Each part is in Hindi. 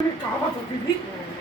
एक कहावत होती थी,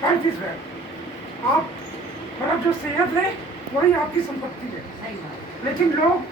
हेल्थ इज वेल्थ। आप मतलब जो सेहत है वही आपकी संपत्ति है। लेकिन लोग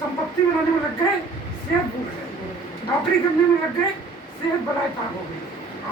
संपत्ति बनाने में लग गए, सेहत भूल गए। नौकरी करने में लग गए, सेहत बलाए ताक हो गई।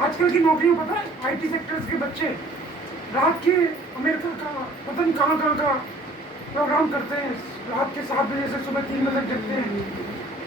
आजकल की नौकरियां पता है, आईटी सेक्टर्स के बच्चे रात के अमेरिका का पता नहीं कहाँ का प्रोग्राम करते हैं, रात के 7 बजे से सुबह 3 बजे तक जगते हैं।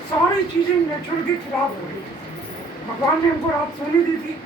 सारी चीजें नेचुरल के खिलाफ हो रही है। भगवान ने हमको रात सोने दी थी,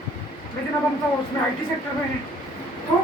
लेकिन अब हम तो उसमें आईटी सेक्टर में हैं। तो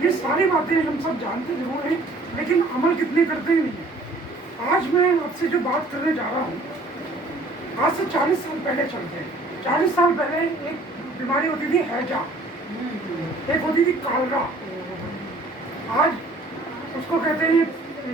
ये सारी बातें हम सब जानते जरूर हैं, लेकिन अमल कितने करते ही नहीं है। आज मैं आपसे जो बात करने जा रहा हूँ, आज से 40 साल पहले चलते हैं। 40 साल पहले एक बीमारी होती थी हैजा, एक होती थी कालरा। आज उसको कहते हैं,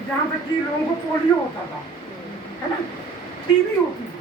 जहाँ तक कि लोगों को पोलियो होता था, है ना, टीबी होती थी,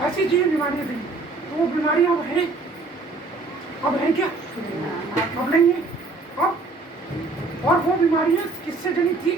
ऐसी चीजें बीमारियां थी। तो वो बीमारियां अब है क्या? अब नहीं है। अब और वो बीमारियां किससे जनित थी?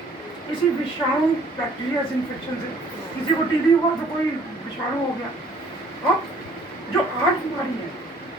किसी विषाणु, बैक्टीरिया से, इन्फेक्शन से। किसी को टीबी हुआ तो कोई विषाणु हो गया। अब जो आज बीमारी है,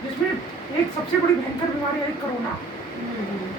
जिसमें एक सबसे बड़ी भयंकर बीमारी है कोरोना,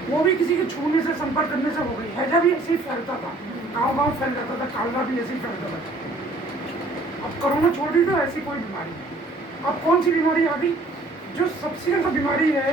वो भी किसी के छूने से, संपर्क करने से हो गई। हैजा भी ऐसे ही फैलता था, गांव-गांव फैल जाता था, कालरा भी ऐसे ही फैलता था। अब कोरोना छोड़ दी तो ऐसी कोई बीमारी नहीं। अब कौन सी बीमारी आ गई? जो सबसे ज्यादा बीमारी है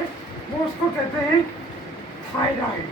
वो उसको कहते हैं थायराइड।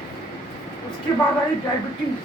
उसके बाद आई डायबिटीज,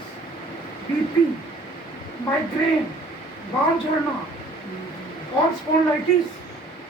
बीपी, माइग्रेन, बाल झड़ना और स्पॉन्डिलाइटिस,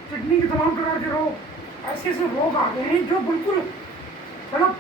किडनी के तमाम प्रकार के रोग। ऐसे ऐसे रोग आ गए हैं जो बिल्कुल मतलब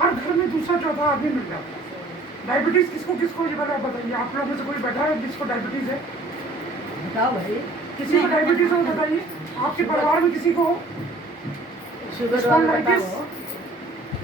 हर घर में दूसरा चौथा आदमी मिल जाता है। डायबिटीज किसको किसको ये बताइए, आप लोगों में से कोई बैठा है जिसको डायबिटीज है? बताओ भाई। किसी को डायबिटीज हो बताइए, आपके परिवार में किसी को हो? शुगर वाला बताओ।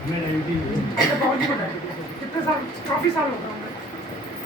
हमें डायबिटीज। अच्छा, बाबूजी को डायबिटीज है। कितने साल? काफी साल हो गए होंगे,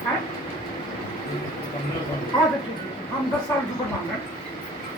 हैं? 15 साल। हाँ ठीक है, हम 10 साल के ऊपर मांग रहे हैं।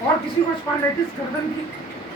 और किसी को स्पॉन्डिलाइटिस गर्दन की,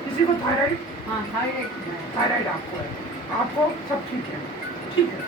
किसी को थायराइड? हाँ, थायराइड आपको है, आपको सब ठीक है, ठीक है।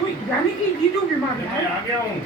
तो यानी कि ये जो बीमारी मैं है, आ गया हूँ।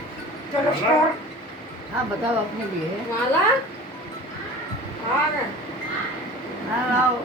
कोलेस्ट्रॉल, हाँ बताओ अपने लिए। माला आ गए। हाँ आओ।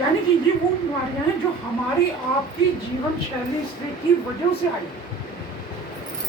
यानी कि ये वो बीमारियां हैं जो हमारी आपकी जीवन शैली से की वजह से आई है।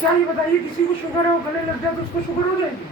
क्या ये बताइए, किसी को शुगर है, वो गले लग जाए तो उसको शुगर हो जाएगी?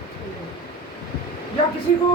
या किसी को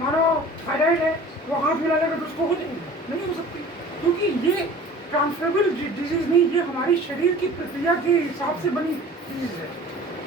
मानो थायराइड है, वो हाथ मिला लेगा तो उसको हो जाएगी? नहीं हो सकती, क्योंकि ये ट्रांसफरेबल डिजीज नहीं, ये हमारी शरीर की प्रक्रिया के हिसाब से बनी चीज है।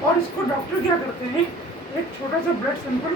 और इसको डॉक्टर क्या करते हैं, एक छोटा सा ब्लड सैंपल,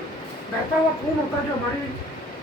बहता हुआ खून होता है जो हमारी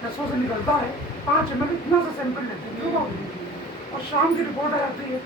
नसों से निकलता है, 5 ml इतना सा सैंपल लेते हैं और शाम की रिपोर्ट आ जाती है,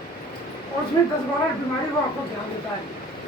और उसमें 10-12 बीमारी को आपको ध्यान देता है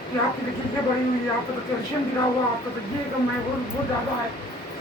कि आपकी देखिए ये बढ़ी हुई है, आपका तो कैल्शियम गिरा हुआ, आपका तो ये कम है, वो ज़्यादा है।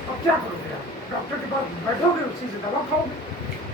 अब क्या करोगे आप? डॉक्टर के पास बैठोगे, उसी से दवा खाओगे।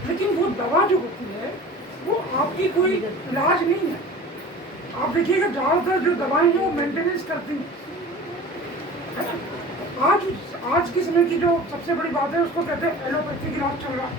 लेकिन वो दवा जो होती है वो आपकी कोई इलाज नहीं है। आप देखिएगा ज़्यादातर जो दवाएं हैं वो मेंटेनेंस करती हैं, है ना। आज के समय की जो सबसे बड़ी बात है उसको कहते हैं एलोपैथिक इलाज चल रहा है,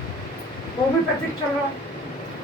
होम्योपैथिक चल रहा है,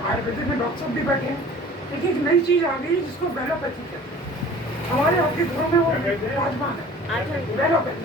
आयुर्वेदिक में डॉक्टर भी बैठे हैं। लेकिन एक नई चीज आ गई है जिसको वेलोपैथिक कहते हैं। हमारे आपके घरों में वो विराजमान है, वेलोपैथिक।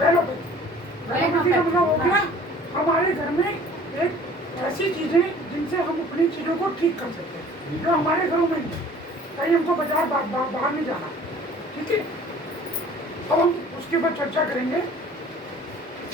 वेलोपैथिक का मतलब हो गया हमारे घर में एक ऐसी चीजें जिनसे हम अपनी चीजों को ठीक कर सकते हैं, जो हमारे घरों में नहीं है। कहीं हमको बाजार बाहर नहीं जाना, ठीक है। अब हम उसके ऊपर चर्चा करेंगे।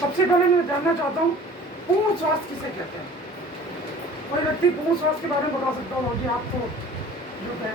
सबसे पहले मैं जानना चाहता हूँ पूर्ण स्वास्थ्य किसे कहते हैं? कोई व्यक्ति पूर्ण स्वास्थ्य के बारे में बता सकता हो? जी आपको जो है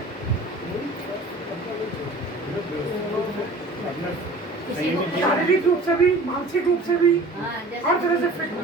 शारीरिक रूप से भी, मानसिक रूप से भी, हर तरह से फिट हो।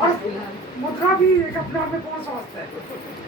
और मुद्रा भी एक अपने आप में पूर्ण स्वास्थ्य है।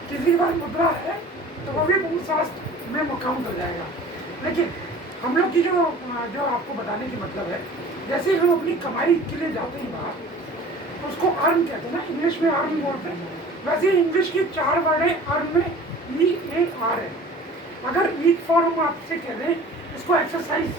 किसी के पास मुद्रा है तो वो भी पूर्ण स्वास्थ्य में काउंट हो जाएगा। लेकिन हम लोग की जो आपको बताने की मतलब है, जैसे हम अपनी कमाई के लिए जाते हैं बाहर, तो उसको अर्न कहते हैं ना, इंग्लिश में अर्न बोलते हैं। वैसे इंग्लिश की 4 वर्ड है अर्न में, EAR है। अगर ईट फॉर हम आपसे कह दें इसको एक्सरसाइज।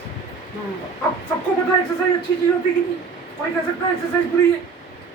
अब सबको पता है एक्सरसाइज अच्छी चीज होती है कि नहीं? कोई कह सकता है एक्सरसाइज बुरी है?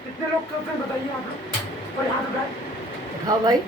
कितने लोग करते हैं बताइए आप लोग, कोई हाथ उठाए। उठाओ भाई।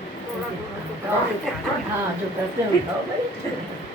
हाँ जो करते हैं उठाओ भाई।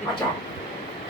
अच्छा,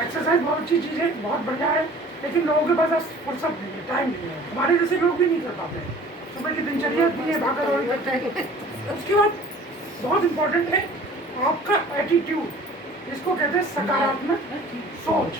एक्सरसाइज बहुत अच्छी चीज़ है, बहुत बढ़िया है, लेकिन लोगों के पास फुर्सत नहीं है, टाइम नहीं है। हमारे जैसे लोग भी नहीं कर पाते हैं। सुबह की दिनचर्या भी है, भागा दौड़ी करते हैं। उसके बाद बहुत इम्पोर्टेंट है आपका एटीट्यूड, इसको कहते हैं सकारात्मक सोच।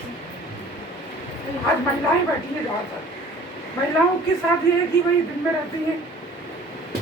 आज महिलाएं बैठी है ज़्यादातर, महिलाओं के साथ ये है कि भाई दिन में रहती हैं,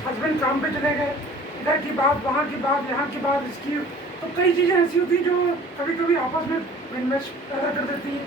हस्बैंड काम पे चले गए, इधर की बात, वहाँ की बात, यहाँ की बात, इसकी, तो कई चीज़ें ऐसी होती हैं जो कभी कभी आपस में इन्वेस्ट पैदा कर देती हैं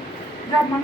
या मन